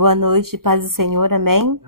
Boa noite, paz do Senhor, amém?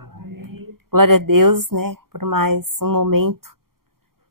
Glória a Deus, né, por mais um momento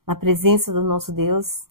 na presença do nosso Deus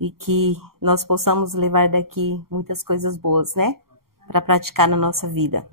e que nós possamos levar daqui muitas coisas boas, né, para praticar na nossa vida.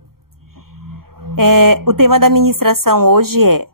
O tema da ministração hoje é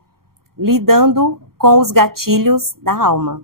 lidando com os gatilhos da alma.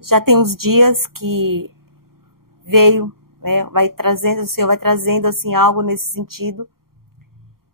Já tem uns dias que veio, né, o Senhor vai trazendo assim algo nesse sentido.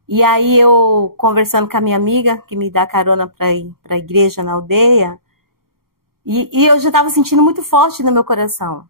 E aí eu conversando com a minha amiga, que me dá carona para ir para a igreja na aldeia, e eu já estava sentindo muito forte no meu coração.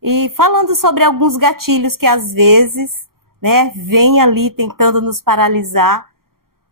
E falando sobre alguns gatilhos que às vezes, né, vem ali tentando nos paralisar,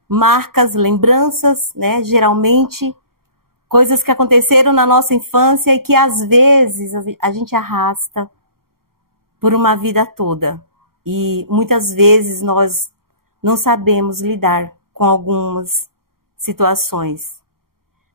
marcas, lembranças, né, geralmente coisas que aconteceram na nossa infância e que às vezes a gente arrasta por uma vida toda. E muitas vezes nós não sabemos lidar com algumas situações.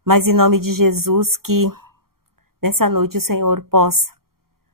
Mas em nome de Jesus, que nessa noite o Senhor possa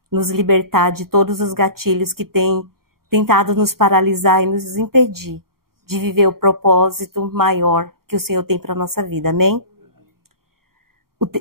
nos libertar de todos os gatilhos que têm tentado nos paralisar e nos impedir de viver o propósito maior que o Senhor tem para a nossa vida. Amém?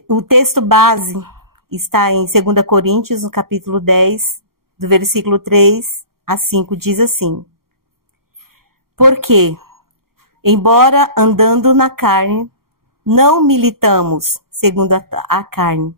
O texto base está em 2 Coríntios, no capítulo 10, do versículo 3 a 5, diz assim: Porque, embora andando na carne, não militamos segundo a carne.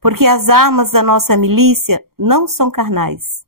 Porque as armas da nossa milícia não são carnais,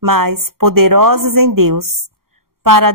mas poderosas em Deus, para a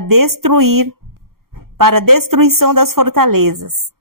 destruição das fortalezas,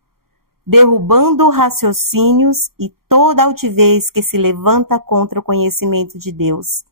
derrubando raciocínios e toda altivez que se levanta contra o conhecimento de Deus,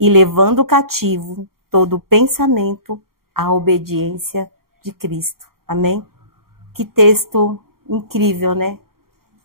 e levando cativo todo pensamento à obediência de Cristo. Amém? Que texto incrível, né?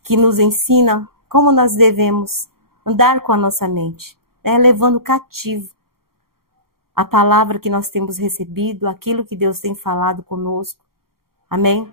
Que nos ensina como nós devemos andar com a nossa mente, né? Levando cativo a palavra que nós temos recebido, aquilo que Deus tem falado conosco. Amém?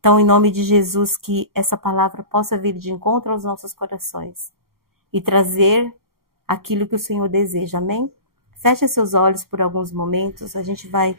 Então, em nome de Jesus, que essa palavra possa vir de encontro aos nossos corações e trazer aquilo que o Senhor deseja. Amém? Feche seus olhos por alguns momentos, a gente vai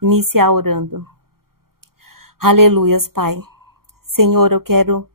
iniciar orando. Aleluias, Pai. Senhor, eu quero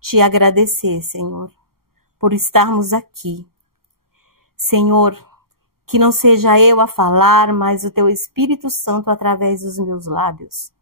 te agradecer, Senhor, por estarmos aqui. Senhor, que não seja eu a falar, mas o Teu Espírito Santo através dos meus lábios.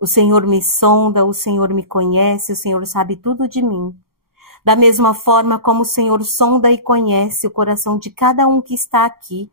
O Senhor me sonda, o Senhor me conhece, o Senhor sabe tudo de mim. Da mesma forma como o Senhor sonda e conhece o coração de cada um que está aqui,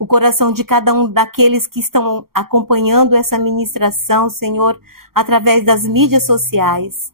o coração de cada um daqueles que estão acompanhando essa ministração, Senhor, através das mídias sociais.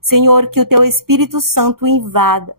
Senhor, que o Teu Espírito Santo invada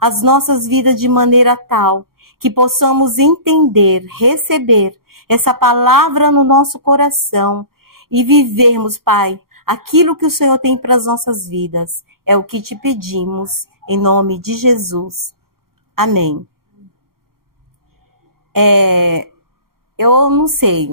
as nossas vidas de maneira tal que possamos entender, receber essa palavra no nosso coração e vivermos, Pai, aquilo que o Senhor tem para as nossas vidas. É o que te pedimos, em nome de Jesus. Amém. Eu não sei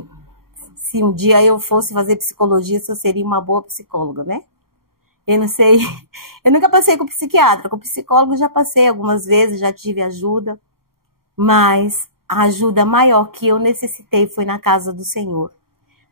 se um dia eu fosse fazer psicologia, se eu seria uma boa psicóloga, né? Eu não sei. Eu nunca passei com psiquiatra. Com psicólogo já passei algumas vezes, já tive ajuda. Mas a ajuda maior que eu necessitei foi na casa do Senhor.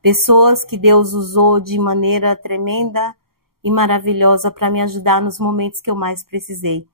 Pessoas que Deus usou de maneira tremenda e maravilhosa para me ajudar nos momentos que eu mais precisei.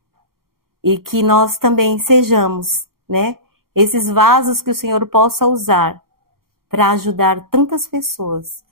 E que nós também sejamos, né, esses vasos que o Senhor possa usar para ajudar tantas pessoas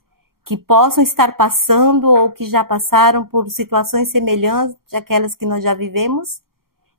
que possam estar passando ou que já passaram por situações semelhantes àquelas que nós já vivemos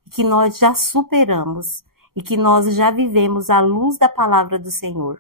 e que nós já superamos e que nós já vivemos à luz da palavra do Senhor.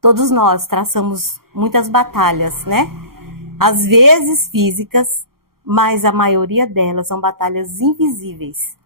Todos nós traçamos muitas batalhas, né? Às vezes físicas, mas a maioria delas são batalhas invisíveis,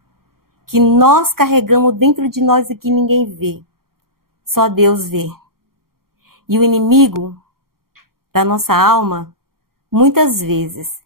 que nós carregamos dentro de nós e que ninguém vê. Só Deus vê. E o inimigo da nossa alma, muitas vezes,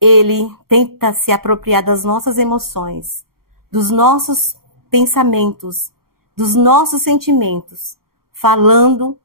ele tenta se apropriar das nossas emoções, dos nossos pensamentos, dos nossos sentimentos, falando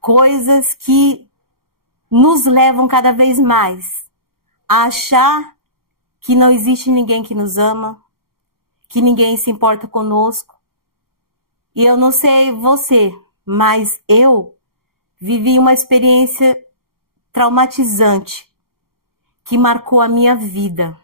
coisas que nos levam cada vez mais a achar que não existe ninguém que nos ama, que ninguém se importa conosco. E eu não sei você, mas eu vivi uma experiência traumatizante que marcou a minha vida.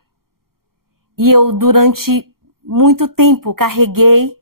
E eu, durante muito tempo, carreguei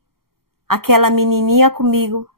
aquela menininha comigo,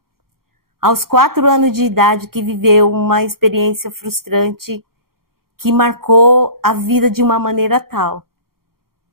aos 4 anos de idade, que viveu uma experiência frustrante que marcou a vida de uma maneira tal.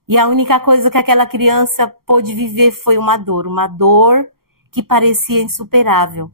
E a única coisa que aquela criança pôde viver foi uma dor que parecia insuperável.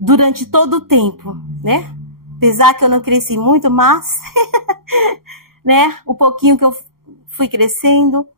Durante todo o tempo, né? Apesar que eu não cresci muito, mas, né? O pouquinho que eu fui crescendo,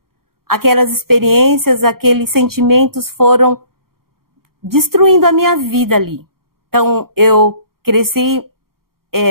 aquelas experiências, aqueles sentimentos foram destruindo a minha vida ali. Então, eu cresci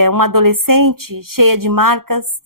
uma adolescente cheia de marcas,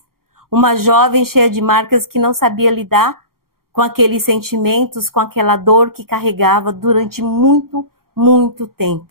uma jovem cheia de marcas que não sabia lidar com aqueles sentimentos, com aquela dor que carregava durante muito, muito tempo.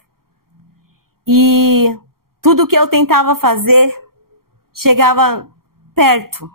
E tudo que eu tentava fazer chegava perto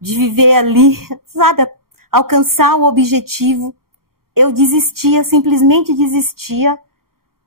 de viver ali, sabe, alcançar o objetivo. Eu desistia, simplesmente desistia,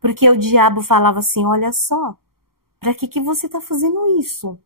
porque o diabo falava assim, olha só, para que você está fazendo isso?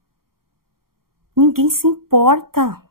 Ninguém se importa.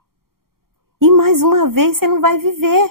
E mais uma vez você não vai viver.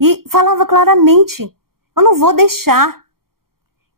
E falava claramente, eu não vou deixar.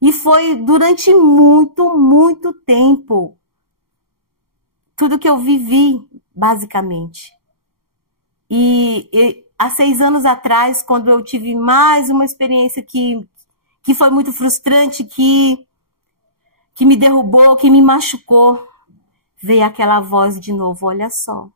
E foi durante muito, muito tempo. Tudo que eu vivi, basicamente. E há 6 anos atrás, quando eu tive mais uma experiência que foi muito frustrante, que me derrubou, que me machucou, veio aquela voz de novo, olha só.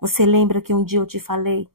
Você lembra que um dia eu te falei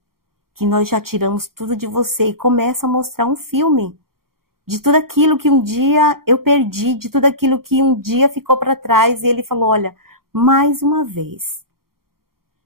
que nós já tiramos tudo de você e começa a mostrar um filme de tudo aquilo que um dia eu perdi, de tudo aquilo que um dia ficou para trás. E ele falou, olha, mais uma vez,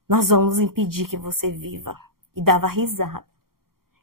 nós vamos impedir que você viva. E dava risada.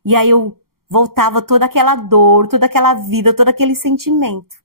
E aí eu voltava toda aquela dor, toda aquela vida, todo aquele sentimento.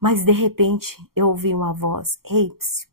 Mas de repente eu ouvi uma voz, ei, psiu,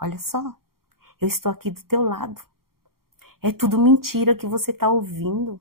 olha só, eu estou aqui do teu lado. É tudo mentira que você está ouvindo.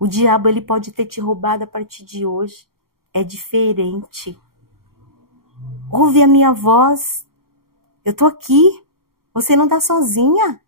O diabo, ele pode ter te roubado a partir de hoje. É diferente. Ouve a minha voz. Eu estou aqui. Você não está sozinha.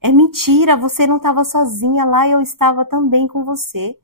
É mentira, você não estava sozinha lá, eu estava também com você.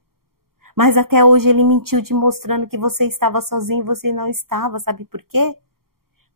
Mas até hoje ele mentiu te mostrando que você estava sozinho e você não estava. Sabe por quê?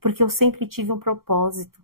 Porque eu sempre tive um propósito.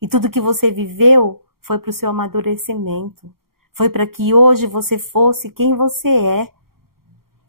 E tudo que você viveu foi para o seu amadurecimento. Foi para que hoje você fosse quem você é.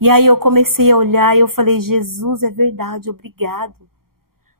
E aí eu comecei a olhar e eu falei, Jesus, é verdade, obrigado.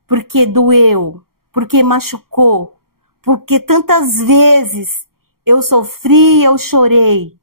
Porque doeu, porque machucou, porque tantas vezes eu sofri, eu chorei.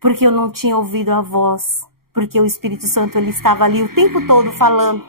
Porque eu não tinha ouvido a voz. Porque o Espírito Santo, ele estava ali o tempo todo falando.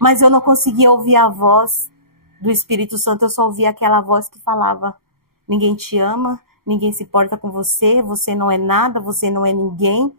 Mas eu não conseguia ouvir a voz do Espírito Santo, eu só ouvia aquela voz que falava, ninguém te ama, ninguém se importa com você, você não é nada, você não é ninguém,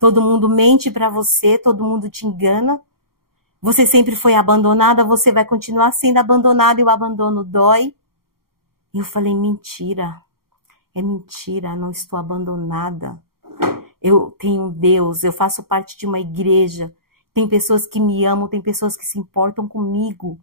todo mundo mente para você, todo mundo te engana, você sempre foi abandonada, você vai continuar sendo abandonada e o abandono dói. E eu falei, mentira, é mentira, não estou abandonada. Eu tenho Deus, eu faço parte de uma igreja, tem pessoas que me amam, tem pessoas que se importam comigo.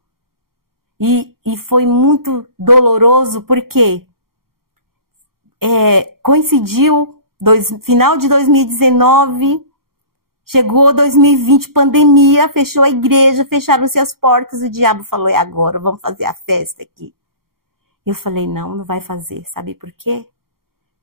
E foi muito doloroso porque coincidiu, final de 2019, chegou 2020, pandemia, fechou a igreja, fecharam-se as portas, o diabo falou, é agora, vamos fazer a festa aqui. Eu falei, não vai fazer, sabe por quê?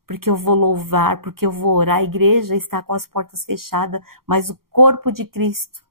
Porque eu vou louvar, porque eu vou orar, a igreja está com as portas fechadas, mas o corpo de Cristo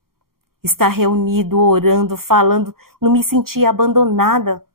está reunido, orando, falando, não me sentia abandonada.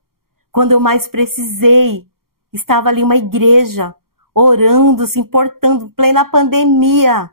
Quando eu mais precisei, estava ali uma igreja, orando, se importando, plena pandemia.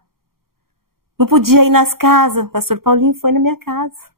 Não podia ir nas casas. Pastor Paulinho foi na minha casa.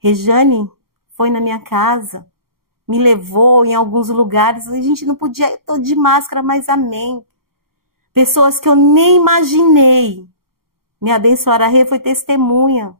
Rejane foi na minha casa. Me levou em alguns lugares. A gente não podia ir todo de máscara, mas amém. Pessoas que eu nem imaginei. Minha abençoada Rê foi testemunha.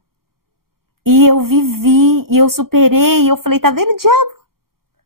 E eu vivi, e eu superei, e eu falei, tá vendo, diabo?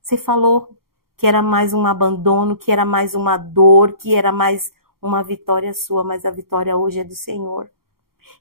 Você falou que era mais um abandono, que era mais uma dor, que era mais uma vitória sua, mas a vitória hoje é do Senhor.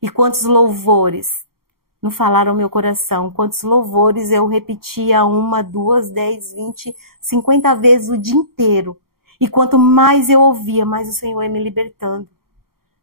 E quantos louvores não falaram ao meu coração, quantos louvores eu repetia 1, 2, 10, 20, 50 vezes o dia inteiro. E quanto mais eu ouvia, mais o Senhor ia me libertando.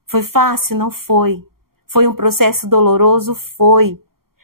Foi fácil? Não foi. Foi um processo doloroso? Foi.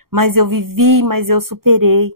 Mas eu vivi, mas eu superei.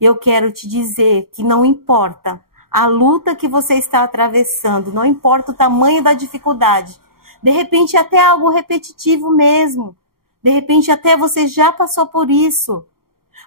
Eu quero te dizer que não importa a luta que você está atravessando, não importa o tamanho da dificuldade. De repente até algo repetitivo mesmo. De repente até você já passou por isso.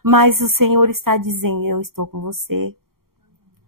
Mas o Senhor está dizendo, eu estou com você.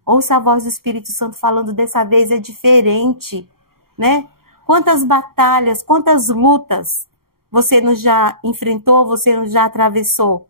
Ouça a voz do Espírito Santo falando, dessa vez é diferente, né? Quantas batalhas, quantas lutas você não já enfrentou, você não já atravessou?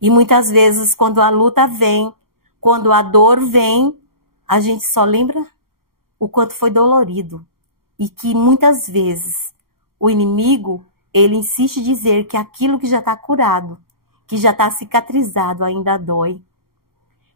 E muitas vezes, quando a luta vem, quando a dor vem, a gente só lembra o quanto foi dolorido. E que muitas vezes o inimigo, ele insiste em dizer que aquilo que já está curado, que já está cicatrizado, ainda dói.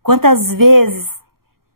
Quantas vezes,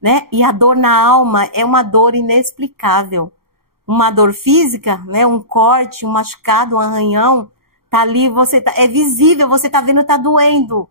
né? E a dor na alma é uma dor inexplicável. Uma dor física, né? Um corte, um machucado, um arranhão, tá ali, é visível, você tá vendo, tá doendo.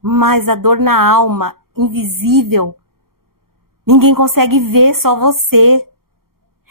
Mas a dor na alma, invisível, ninguém consegue ver, só você.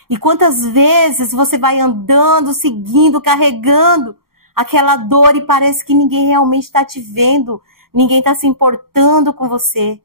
E quantas vezes você vai andando, seguindo, carregando aquela dor e parece que ninguém realmente está te vendo, ninguém está se importando com você.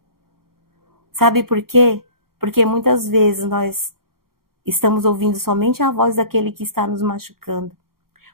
Sabe por quê? Porque muitas vezes nós estamos ouvindo somente a voz daquele que está nos machucando.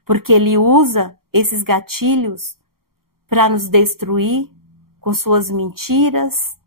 Porque ele usa esses gatilhos para nos destruir com suas mentiras,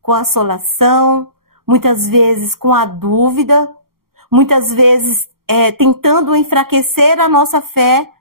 com a assolação, muitas vezes com a dúvida, muitas vezes tentando enfraquecer a nossa fé,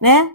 né?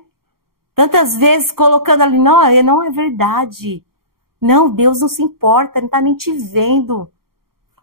Tantas vezes colocando ali, não é verdade. Não, Deus não se importa, não está nem te vendo.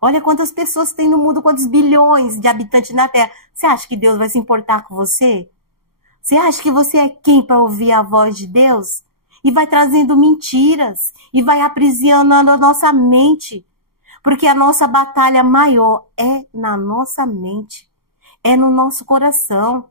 Olha quantas pessoas tem no mundo, quantos bilhões de habitantes na Terra. Você acha que Deus vai se importar com você? Você acha que você é quem para ouvir a voz de Deus? E vai trazendo mentiras, e vai aprisionando a nossa mente. Porque a nossa batalha maior é na nossa mente, é no nosso coração.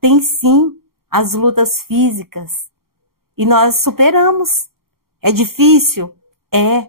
Tem sim as lutas físicas, e nós superamos. É difícil? É.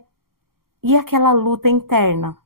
E aquela luta interna,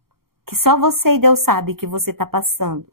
que só você e Deus sabe que você está passando.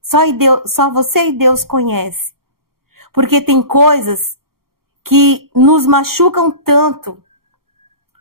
Só você e Deus conhece. Porque tem coisas que nos machucam tanto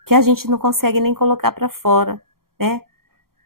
que a gente não consegue nem colocar para fora, né?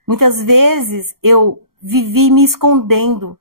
Muitas vezes eu vivi me escondendo.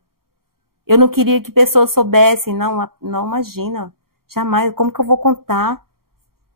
Eu não queria que pessoas soubessem. Não imagina. Jamais. Como que eu vou contar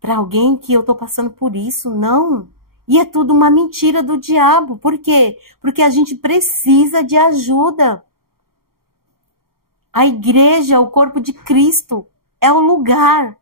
para alguém que eu estou passando por isso? Não. E é tudo uma mentira do diabo. Por quê? Porque a gente precisa de ajuda. A igreja, o corpo de Cristo, é o lugar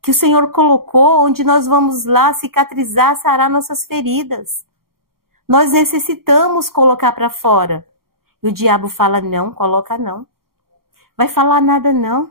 que o Senhor colocou, onde nós vamos lá cicatrizar, sarar nossas feridas. Nós necessitamos colocar para fora. E o diabo fala, não, coloca não. Vai falar nada não.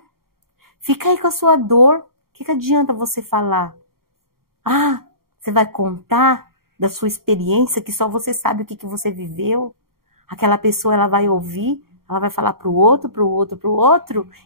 Fica aí com a sua dor. O que adianta você falar? Ah, você vai contar da sua experiência, que só você sabe o que você viveu? Aquela pessoa, ela vai ouvir, ela vai falar pro outro,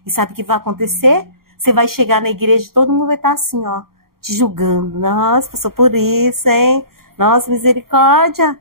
e sabe o que vai acontecer? Você vai chegar na igreja e todo mundo vai estar assim, ó, te julgando. Nossa, passou por isso, hein? Nossa, misericórdia.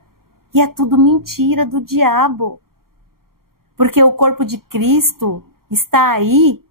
E é tudo mentira do diabo. Porque o corpo de Cristo está aí,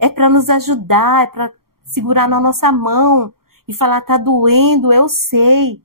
é para nos ajudar, é para segurar na nossa mão e falar, tá doendo, eu sei.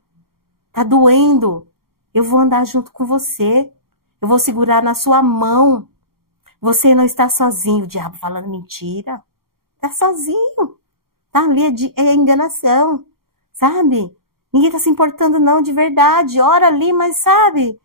Tá doendo. Eu vou andar junto com você. Eu vou segurar na sua mão. Você não está sozinho. O diabo falando mentira. Tá sozinho. Tá ali, é enganação. Sabe? Ninguém tá se importando não, de verdade. Ora ali, mas sabe?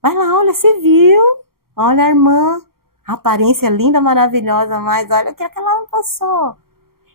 Vai lá, olha, você viu? Olha a irmã. A aparência linda, maravilhosa, mas olha o que ela passou.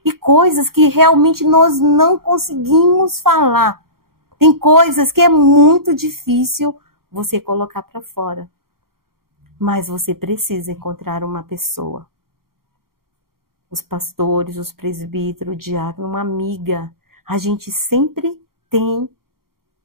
E coisas que realmente nós não conseguimos falar. Tem coisas que é muito difícil você colocar para fora. Mas você precisa encontrar uma pessoa. Os pastores, os presbíteros, o diácono, uma amiga. A gente sempre tem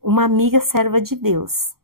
uma amiga serva de Deus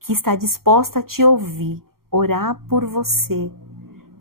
que está disposta a te ouvir, orar por você,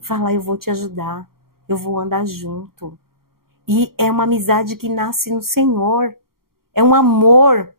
Falar, eu vou te ajudar, eu vou andar junto. E é uma amizade que nasce no Senhor. É um amor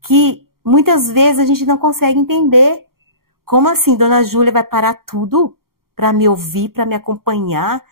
que muitas vezes a gente não consegue entender. Como assim, Dona Júlia vai parar tudo para me ouvir, para me acompanhar,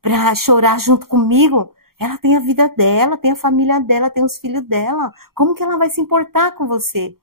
para chorar junto comigo? Ela tem a vida dela, tem a família dela, tem os filhos dela. Como que ela vai se importar com você?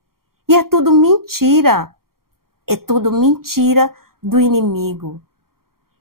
E é tudo mentira. É tudo mentira do inimigo.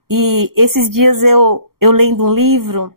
E esses dias eu lendo um livro,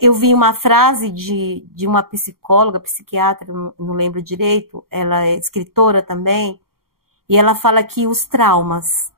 eu vi uma frase de uma psicóloga, psiquiatra, não lembro direito, ela é escritora também, e ela fala que os traumas,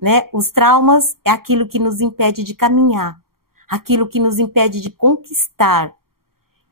né? Os traumas é aquilo que nos impede de caminhar, aquilo que nos impede de conquistar.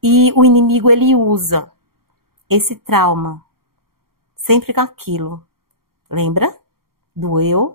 E o inimigo, ele usa esse trauma sempre com aquilo. Lembra? Doeu,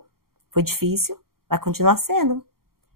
foi difícil, vai continuar sendo,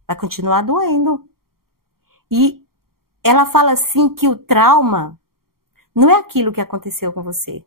vai continuar doendo. E ela fala assim que o trauma não é aquilo que aconteceu com você.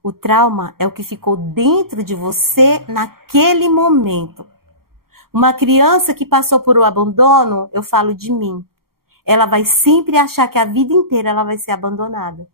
O trauma é o que ficou dentro de você naquele momento. Uma criança que passou por o abandono, eu falo de mim, ela vai sempre achar que a vida inteira ela vai ser abandonada.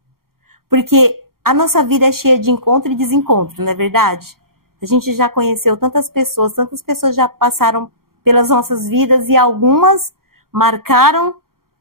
Porque a nossa vida é cheia de encontro e desencontro, não é verdade? A gente já conheceu tantas pessoas já passaram pelas nossas vidas e algumas marcaram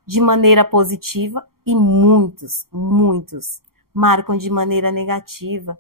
de maneira positiva e muitos marcam de maneira negativa.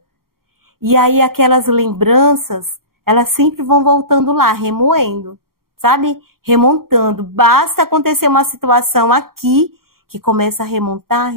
E aí aquelas lembranças, elas sempre vão voltando lá, remoendo, sabe? Remontando. Basta acontecer uma situação aqui que começa a remontar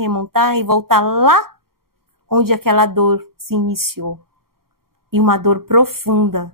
e voltar lá onde aquela dor se iniciou. E uma dor profunda.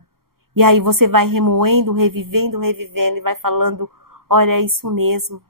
E aí você vai remoendo, revivendo e vai falando, olha, é isso mesmo.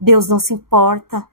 Deus não se importa.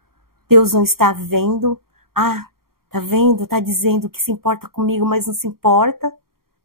Deus não está vendo. Ah, tá vendo? Tá dizendo que se importa comigo, mas não se importa.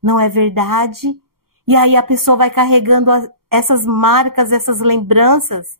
Não é verdade. E aí a pessoa vai carregando essas marcas, essas lembranças.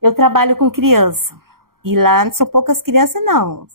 Eu trabalho com criança. E lá não são poucas crianças, não.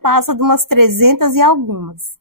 Passa de umas 300 e algumas.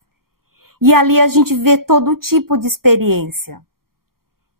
E ali a gente vê todo tipo de experiência.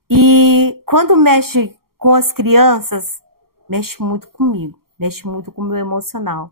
E quando mexe com as crianças, mexe muito comigo. Mexe muito com o meu emocional.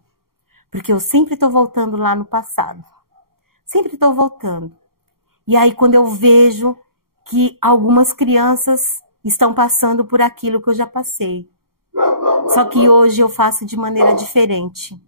Porque eu sempre estou voltando lá no passado. Sempre estou voltando. E aí quando eu vejo que algumas crianças estão passando por aquilo que eu já passei. Só que hoje eu faço de maneira diferente.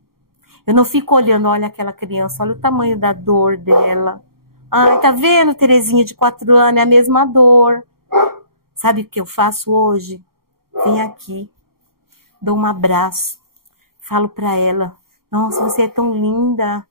Eu não fico olhando, olha aquela criança, olha o tamanho da dor dela. Ai, tá vendo, Terezinha de 4 anos, é a mesma dor. Sabe o que eu faço hoje? Vem aqui, dou um abraço, falo pra ela, nossa, você é tão linda,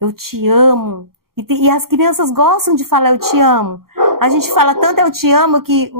eu te amo. E as crianças gostam de falar eu te amo. A gente fala tanto eu te amo que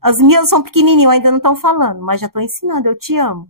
as minhas são pequenininhas, ainda não estão falando, mas já estou ensinando, eu te amo.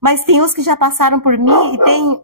Mas tem uns que já passaram por mim e tem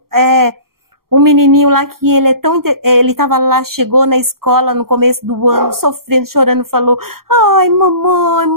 um menininho lá que ele é tão... Ele estava lá, chegou na escola no começo do ano, sofrendo, chorando, falou, ai, mamãe,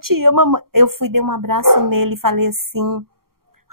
te amo, mamãe. Eu fui, dei um abraço nele e falei assim,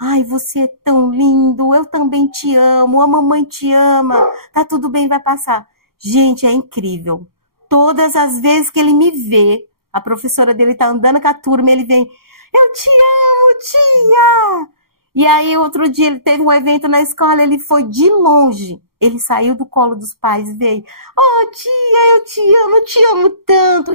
ai, você é tão lindo, eu também te amo, a mamãe te ama, tá tudo bem, vai passar. Gente, é incrível. Todas as vezes que ele me vê, a professora dele tá andando com a turma, ele vem, eu te amo, tia! E aí, outro dia, ele teve um evento na escola, ele foi de longe. Ele saiu do colo dos pais e veio, oh, tia, eu te amo tanto.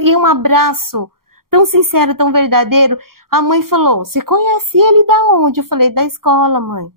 E um abraço tão sincero, tão verdadeiro. A mãe falou, você conhece ele da onde? Eu falei, da escola, mãe.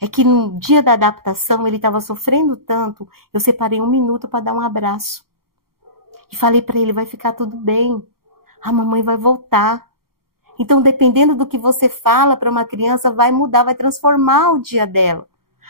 É que no dia da adaptação, ele estava sofrendo tanto, eu separei 1 minuto para dar um abraço. E falei para ele, vai ficar tudo bem. A mamãe vai voltar. Então, dependendo do que você fala para uma criança, vai mudar, vai transformar o dia dela.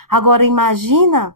Agora, imagina,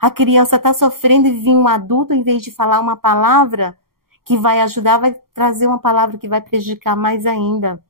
a criança está sofrendo e vir um adulto, em vez de falar uma palavra que vai ajudar, vai trazer uma palavra que vai prejudicar mais ainda.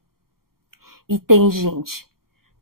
E tem gente,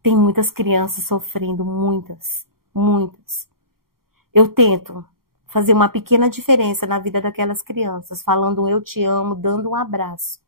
tem muitas crianças sofrendo, muitas. Eu tento fazer uma pequena diferença na vida daquelas crianças, falando eu te amo, dando um abraço.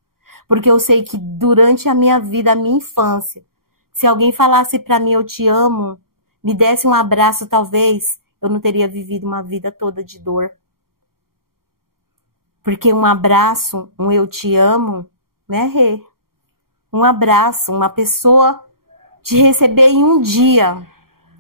Porque eu sei que durante a minha vida, a minha infância, se alguém falasse para mim eu te amo, me desse um abraço, talvez eu não teria vivido uma vida toda de dor. Porque um abraço, um eu te amo, né, Rê? Um abraço, uma pessoa te receber em um dia.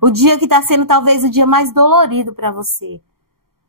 O dia que está sendo talvez o dia mais dolorido para você.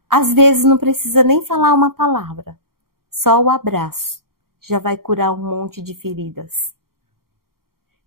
Às vezes não precisa nem falar uma palavra. Só o abraço já vai curar um monte de feridas.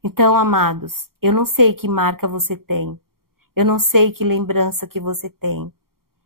Então, amados, eu não sei que marca você tem. Eu não sei que lembrança que você tem.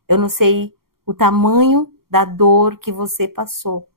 Eu não sei o tamanho da dor que você passou.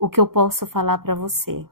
O que eu posso falar para você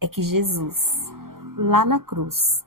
é que Jesus, lá na cruz,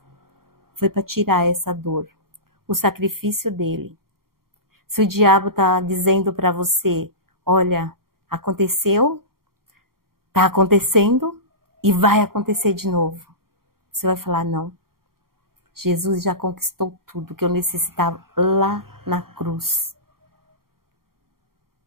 foi para tirar essa dor. O sacrifício dele. Se o diabo está dizendo para você, olha, aconteceu, está acontecendo e vai acontecer de novo. Você vai falar, não. Jesus já conquistou tudo que eu necessitava lá na cruz.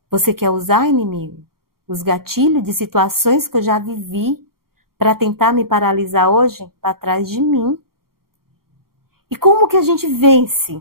Você quer usar, inimigo, os gatilhos de situações que eu já vivi para tentar me paralisar hoje? Para trás de mim. E como que a gente vence?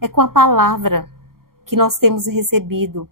É com a palavra que nós temos recebido.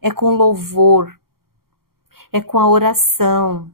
É com louvor. É com a oração.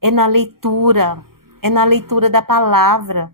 É na leitura. É na leitura da palavra.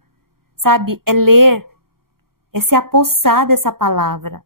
Sabe? É ler. É se apossar dessa palavra.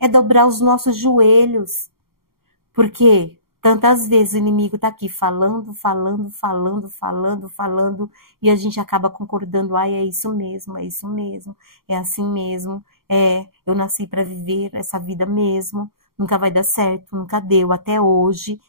É dobrar os nossos joelhos. Porque tantas vezes o inimigo está aqui falando, e a gente acaba concordando, ai, é isso mesmo, é assim mesmo, eu nasci para viver essa vida mesmo, nunca vai dar certo, nunca deu, até hoje.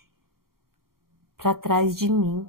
Para trás de mim,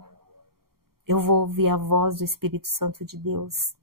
eu vou ouvir a voz do Espírito Santo de Deus,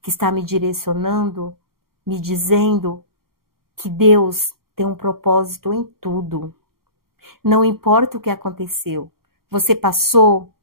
que está me direcionando, me dizendo que Deus tem um propósito em tudo. Não importa o que aconteceu, você passou,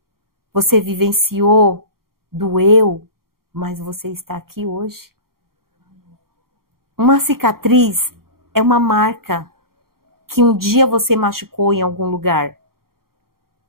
você vivenciou, doeu, mas você está aqui hoje. Uma cicatriz é uma marca que um dia você machucou em algum lugar,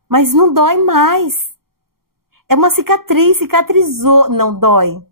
mas não dói mais. É uma cicatriz, cicatrizou, não dói.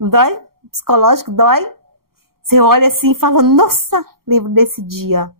Não dói? Psicológico dói? Você olha assim e fala, nossa, lembro desse dia.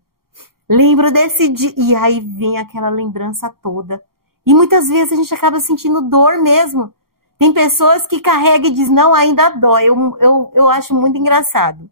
Lembro desse dia. E aí vem aquela lembrança toda. E muitas vezes a gente acaba sentindo dor mesmo. Tem pessoas que carregam e dizem, não, ainda dói. Eu acho muito engraçado.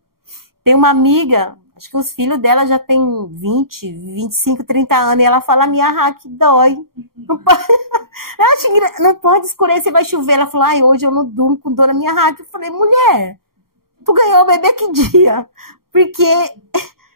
Tem uma amiga, acho que os filhos dela já têm 20, 25, 30 anos, e ela fala, minha hack dói. Não pode, não pode escurecer, vai chover. Ela falou, ai, hoje eu não durmo com dor na minha hack. Eu falei, mulher, tu ganhou o bebê que dia? Porque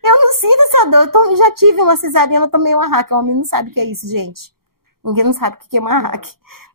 eu não sinto essa dor. Eu já tive uma cesariana, eu tomei uma hack. O homem não sabe o que é isso, gente. Ninguém não sabe o que é uma hack,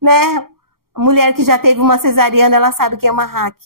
né? A mulher que já teve uma cesariana, ela sabe o que é uma hack.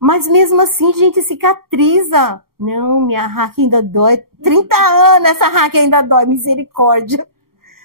Mas mesmo assim, gente, cicatriza. Não, minha hack ainda dói. 30 anos essa hack ainda dói, misericórdia.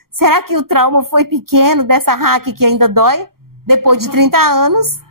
Será que o trauma foi pequeno dessa hack que ainda dói? Depois de 30 anos?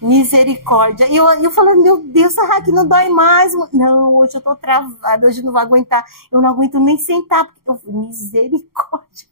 Misericórdia. E eu falei, meu Deus, essa hack não dói mais. Não, hoje eu tô travada, hoje eu não vou aguentar. Eu não aguento nem sentar. Misericórdia.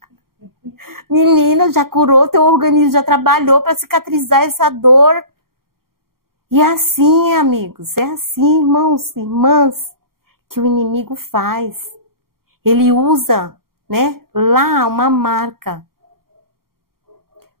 Menina, já curou, teu organismo já trabalhou para cicatrizar essa dor. E é assim, amigos, é assim, irmãos, irmãs, que o inimigo faz. Ele usa, né, lá uma marca.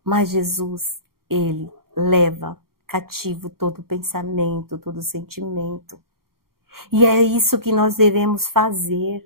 Mas Jesus, ele leva cativo todo pensamento, todo sentimento. E é isso que nós devemos fazer.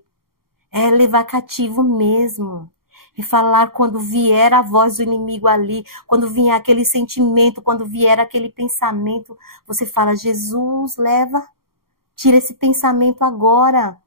É levar cativo mesmo. E falar quando vier a voz do inimigo ali, quando vier aquele sentimento, quando vier aquele pensamento, você fala, Jesus, leva, tira esse pensamento agora.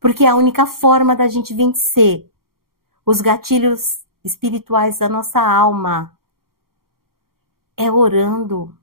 Porque é a única forma da gente vencer os gatilhos espirituais da nossa alma é orando,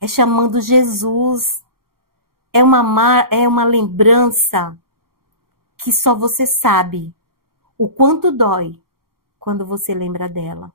é chamando Jesus, é uma lembrança que só você sabe o quanto dói quando você lembra dela.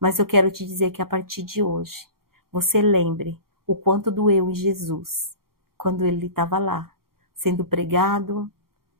Mas eu quero te dizer que a partir de hoje, você lembre o quanto doeu em Jesus, quando ele estava lá, sendo pregado,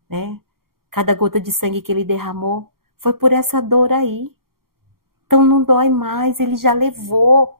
né? Cada gota de sangue que ele derramou foi por essa dor aí. Então não dói mais, ele já levou.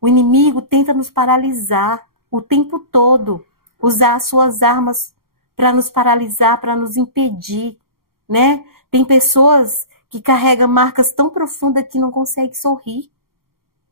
O inimigo tenta nos paralisar o tempo todo, usar as suas armas para nos paralisar, para nos impedir né? Tem pessoas que carregam marcas tão profundas que não conseguem sorrir,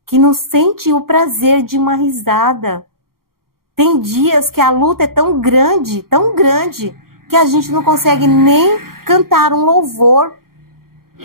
que não sente o prazer de uma risada. Tem dias que a luta é tão grande, que a gente não consegue nem cantar um louvor.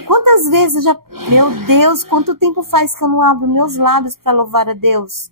Quantas vezes já... Meu Deus, quanto tempo faz que eu não abro meus lábios para louvar a Deus?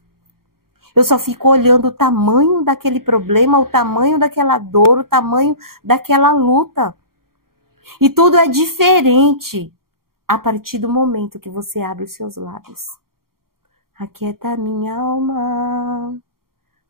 Eu só fico olhando o tamanho daquele problema, o tamanho daquela dor, o tamanho daquela luta. E tudo é diferente a partir do momento que você abre os seus lábios. Aquieta minha alma,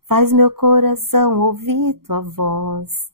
faz meu coração ouvir tua voz.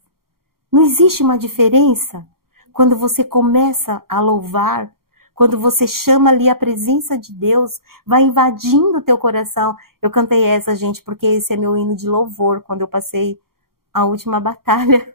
Não existe uma diferença quando você começa a louvar, quando você chama ali a presença de Deus, vai invadindo o teu coração. Eu cantei essa, gente, porque esse é meu hino de louvor, quando eu passei a última batalha.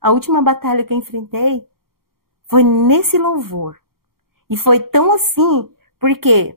A última batalha que eu enfrentei foi nesse louvor. E foi tão assim, porque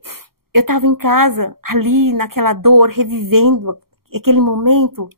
eu estava em casa, ali naquela dor, revivendo aquele momento.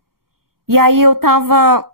E aí eu estava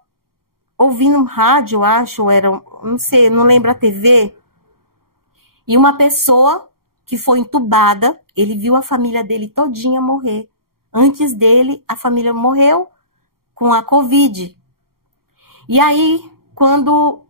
ouvindo um rádio, acho, era, não sei, não lembro a TV. E uma pessoa que foi entubada, ele viu a família dele todinha morrer. Antes dele, a família morreu com a Covid. E aí, quando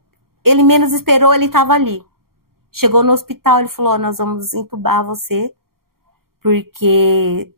ele menos esperou, ele estava ali. Chegou no hospital, ele falou, nós vamos entubar você, porque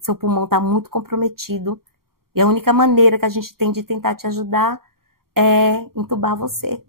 seu pulmão está muito comprometido. E a única maneira que a gente tem de tentar te ajudar é entubar você.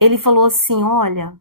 Ele falou assim, olha,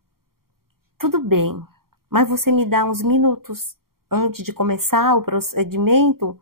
tudo bem, mas você me dá uns minutos antes de começar o procedimento,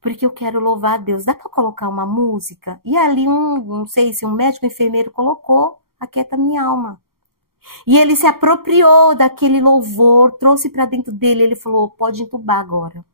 porque eu quero louvar a Deus. Dá para colocar uma música? E ali, não sei se um médico enfermeiro colocou, Aquieta minha alma. E ele se apropriou daquele louvor, trouxe para dentro dele, ele falou, pode entubar agora.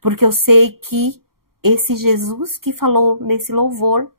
Porque eu sei que esse Jesus que falou nesse louvor,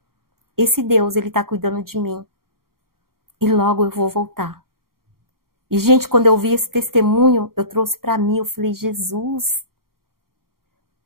esse Deus, ele está cuidando de mim. E logo eu vou voltar. E, gente, quando eu vi esse testemunho, eu trouxe para mim, eu falei, Jesus,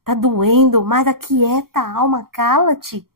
tá doendo, mas aquieta a alma, cala-te.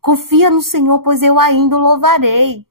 Confia no Senhor, pois eu ainda o louvarei.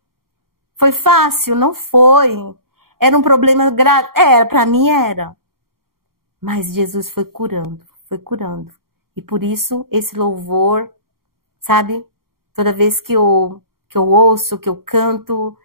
Foi fácil? Não foi. Era um problema grave? Era, para mim era. Mas Jesus foi curando, foi curando. E por isso, esse louvor, sabe? Toda vez que eu ouço, que eu canto,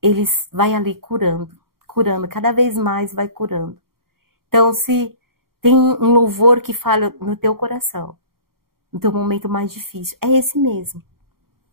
eles vai ali curando, cada vez mais vai curando. Então, se tem um louvor que fala no teu coração, no teu momento mais difícil, é esse mesmo.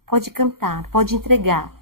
Pode cantar, pode entregar,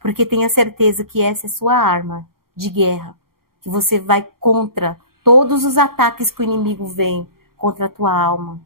porque tenha certeza que essa é sua arma de guerra, que você vai contra todos os ataques que o inimigo vem contra a tua alma,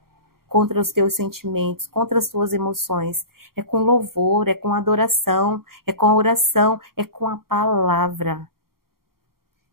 contra os teus sentimentos, contra as tuas emoções. É com louvor, é com adoração, é com a oração, é com a palavra.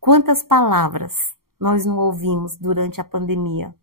Quantas palavras nós não ouvimos durante a pandemia?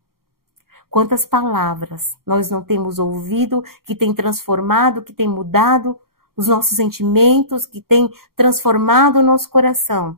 Quantas palavras nós não temos ouvido que tem transformado, que tem mudado os nossos sentimentos, que tem transformado o nosso coração?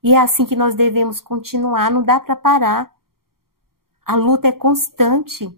E é assim que nós devemos continuar, não dá para parar. A luta é constante,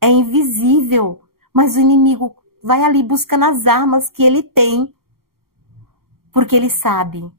é invisível, mas o inimigo vai ali buscando as armas que ele tem, porque ele sabe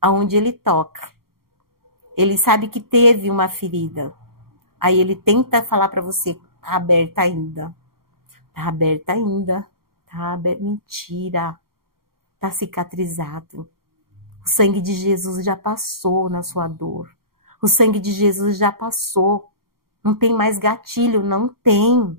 aonde ele toca. Ele sabe que teve uma ferida. Aí ele tenta falar para você, tá aberta ainda. Tá aberta ainda. Tá aberta. Mentira. Tá cicatrizado. O sangue de Jesus já passou na sua dor. O sangue de Jesus já passou. Não tem mais gatilho, não tem.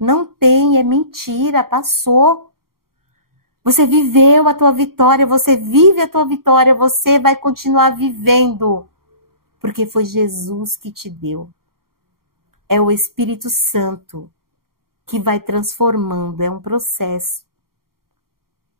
Não tem, é mentira, passou. Você viveu a tua vitória, você vive a tua vitória, você vai continuar vivendo. Porque foi Jesus que te deu. É o Espírito Santo que vai transformando, é um processo.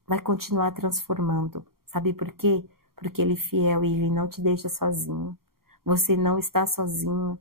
Vai continuar transformando. Sabe por quê? Porque ele é fiel e ele não te deixa sozinho. Você não está sozinho.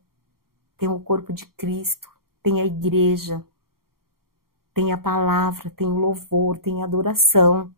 Tem o corpo de Cristo, tem a igreja, tem a palavra, tem o louvor, tem a adoração.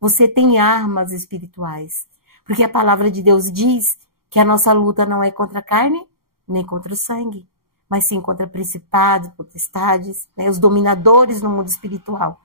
Você tem armas espirituais. Porque a palavra de Deus diz que a nossa luta não é contra a carne, nem contra o sangue, mas sim contra principados, potestades, né, os dominadores no mundo espiritual.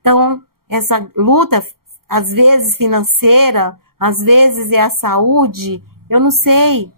Então, essa luta, às vezes financeira, às vezes é a saúde, eu não sei.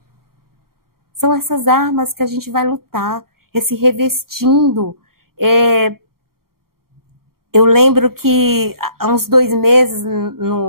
São essas armas que a gente vai lutar, se revestindo. Eu lembro que há uns 2 meses,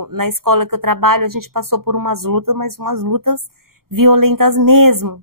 na escola que eu trabalho, a gente passou por umas lutas, mas umas lutas violentas mesmo.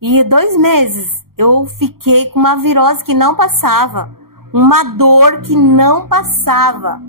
E 2 meses eu fiquei com uma virose que não passava, uma dor que não passava.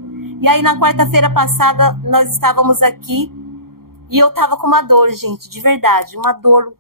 E aí na quarta-feira passada nós estávamos aqui e eu estava com uma dor, gente, de verdade, uma dor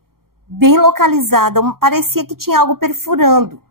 bem localizada, parecia que tinha algo perfurando.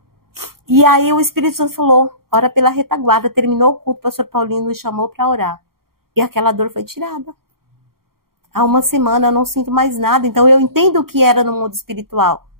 E aí o Espírito Santo falou, ora pela retaguarda, terminou o culto, o pastor Paulinho nos chamou para orar. E aquela dor foi tirada. Há uma semana eu não sinto mais nada, então eu entendo o que era no mundo espiritual.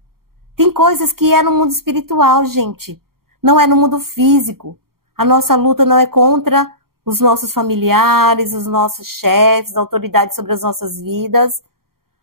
Tem coisas que é no mundo espiritual, gente. Não é no mundo físico. A nossa luta não é contra os nossos familiares, os nossos chefes, a autoridade sobre as nossas vidas.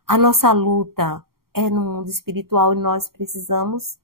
A nossa luta é no mundo espiritual e nós precisamos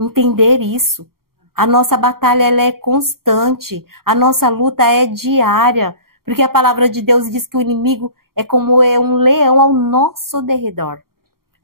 entender isso. A nossa batalha ela é constante. A nossa luta é diária. Porque a palavra de Deus diz que o inimigo é como um leão ao nosso derredor.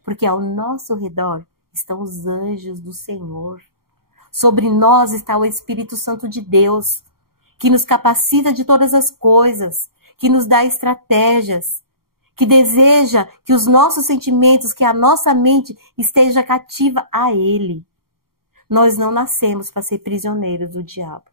Porque ao nosso redor estão os anjos do Senhor. Sobre nós está o Espírito Santo de Deus, que nos capacita de todas as coisas, que nos dá estratégias, que deseja que os nossos sentimentos, que a nossa mente esteja cativa a Ele. Nós não nascemos para ser prisioneiros do diabo,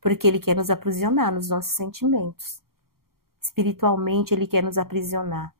porque ele quer nos aprisionar nos nossos sentimentos. Espiritualmente, ele quer nos aprisionar,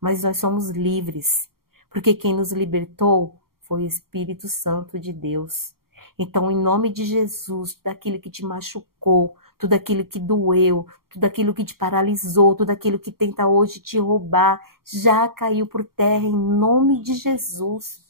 mas nós somos livres, porque quem nos libertou foi o Espírito Santo de Deus. Então, em nome de Jesus, tudo aquilo que te machucou, tudo aquilo que doeu, tudo aquilo que te paralisou, tudo aquilo que tenta hoje te roubar, já caiu por terra em nome de Jesus.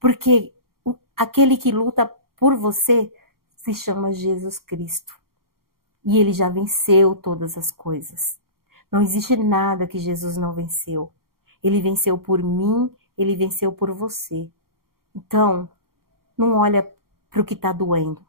Porque aquele que luta por você se chama Jesus Cristo. E ele já venceu todas as coisas. Não existe nada que Jesus não venceu. Ele venceu por mim, ele venceu por você. Então, não olha para o que está doendo.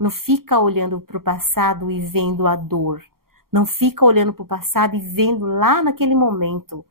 Não fica olhando para o passado e vendo a dor. Não fica olhando para o passado e vendo lá naquele momento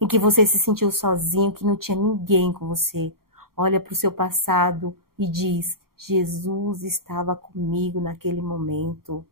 em que você se sentiu sozinho, que não tinha ninguém com você. Olha para o seu passado e diz, Jesus estava comigo naquele momento.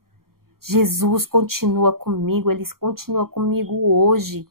Jesus continua comigo, Ele continua comigo hoje.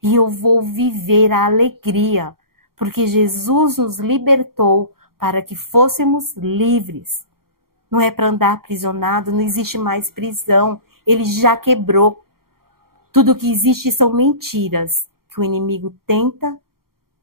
E eu vou viver a alegria, porque Jesus nos libertou para que fôssemos livres. Não é para andar aprisionado, não existe mais prisão. Ele já quebrou. Tudo que existe são mentiras que o inimigo tenta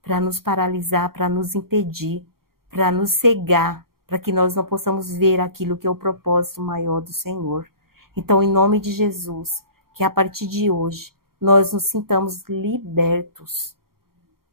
para nos paralisar, para nos impedir, para nos cegar, para que nós não possamos ver aquilo que é o propósito maior do Senhor. Então, em nome de Jesus, que a partir de hoje nós nos sintamos libertos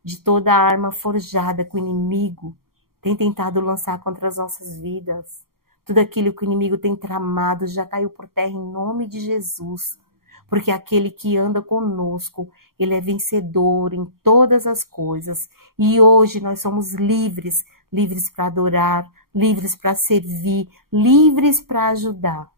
de toda a arma forjada que o inimigo tem tentado lançar contra as nossas vidas. Tudo aquilo que o inimigo tem tramado já caiu por terra em nome de Jesus. Porque aquele que anda conosco, ele é vencedor em todas as coisas. E hoje nós somos livres, livres para adorar, livres para servir, livres para ajudar.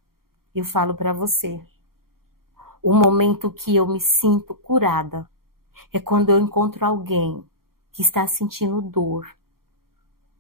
Eu falo para você, o momento que eu me sinto curada é quando eu encontro alguém que está sentindo dor.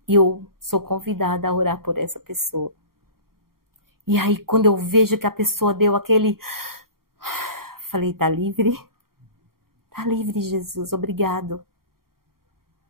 E eu sou convidada a orar por essa pessoa. E aí, quando eu vejo que a pessoa deu aquele... Falei, tá livre? Tá livre, Jesus, obrigado.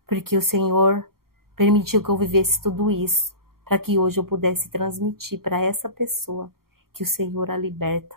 Porque o Senhor permitiu que eu vivesse tudo isso, para que hoje eu pudesse transmitir para essa pessoa que o Senhor a liberta,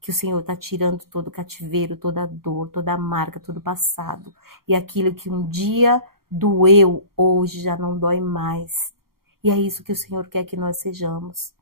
que o Senhor está tirando todo o cativeiro, toda a dor, toda a marca, todo o passado. E aquilo que um dia doeu, hoje já não dói mais. E é isso que o Senhor quer que nós sejamos.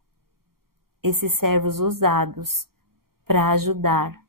Esses servos usados para ajudar,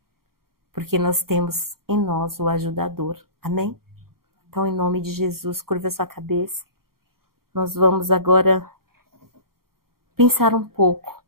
porque nós temos em nós o ajudador. Amém? Então, em nome de Jesus, curva a sua cabeça. Nós vamos agora pensar um pouco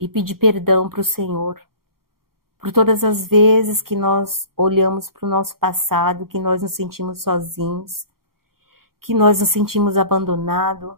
e pedir perdão para o Senhor por todas as vezes que nós olhamos para o nosso passado, que nós nos sentimos sozinhos, que nós nos sentimos abandonados.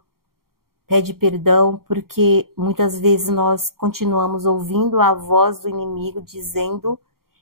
Pede perdão porque muitas vezes nós continuamos ouvindo a voz do inimigo dizendo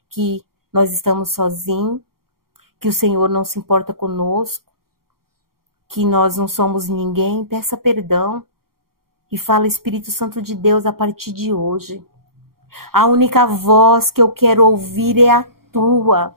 que nós estamos sozinhos, que o Senhor não se importa conosco, que nós não somos ninguém. Peça perdão e fala: Espírito Santo de Deus, a partir de hoje, a única voz que eu quero ouvir é a tua.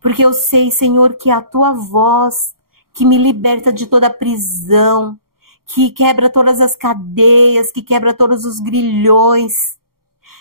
Porque eu sei, Senhor, que é a tua voz que me liberta de toda prisão, que quebra todas as cadeias, que quebra todos os grilhões,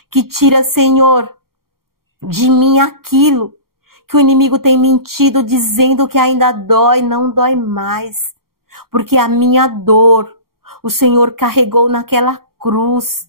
que tira, Senhor, de mim aquilo que o inimigo tem mentido, dizendo que ainda dói. Não dói mais, porque a minha dor o Senhor carregou naquela cruz.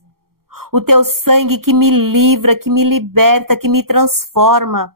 O teu sangue que me livra, que me liberta, que me transforma.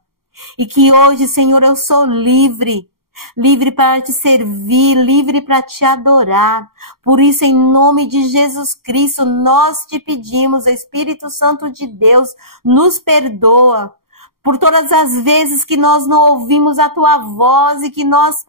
E que hoje, Senhor, eu sou livre. Livre para te servir, livre para te adorar. Por isso, em nome de Jesus Cristo, nós te pedimos, Espírito Santo de Deus, nos perdoa por todas as vezes que nós não ouvimos a tua voz e que nós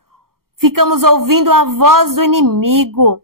ficamos ouvindo a voz do inimigo.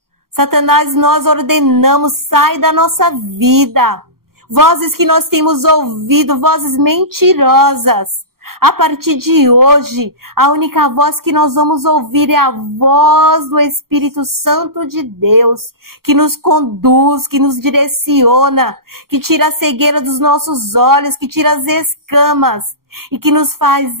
Satanás, nós ordenamos, sai da nossa vida. Vozes que nós temos ouvido, vozes mentirosas. A partir de hoje, a única voz que nós vamos ouvir é a voz do Espírito Santo de Deus, que nos conduz, que nos direciona, que tira a cegueira dos nossos olhos, que tira as escamas e que nos faz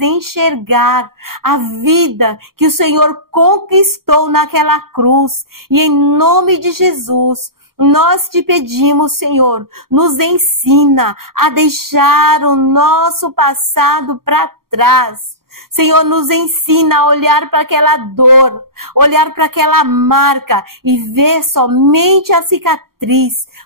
enxergar a vida que o Senhor conquistou naquela cruz. E em nome de Jesus, nós te pedimos, Senhor, nos ensina a deixar o nosso passado para trás. Senhor, nos ensina a olhar para aquela dor, olhar para aquela marca e ver somente a cicatriz,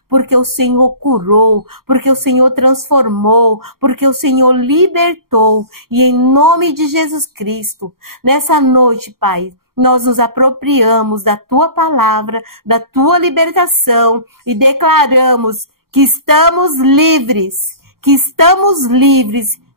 porque o Senhor curou, porque o Senhor transformou, porque o Senhor libertou. E em nome de Jesus Cristo, nessa noite, Pai, nós nos apropriamos da tua palavra, da tua libertação e declaramos que estamos livres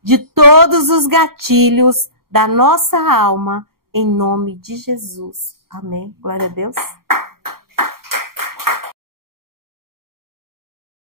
de todos os gatilhos da nossa alma, em nome de Jesus. Amém. Glória a Deus.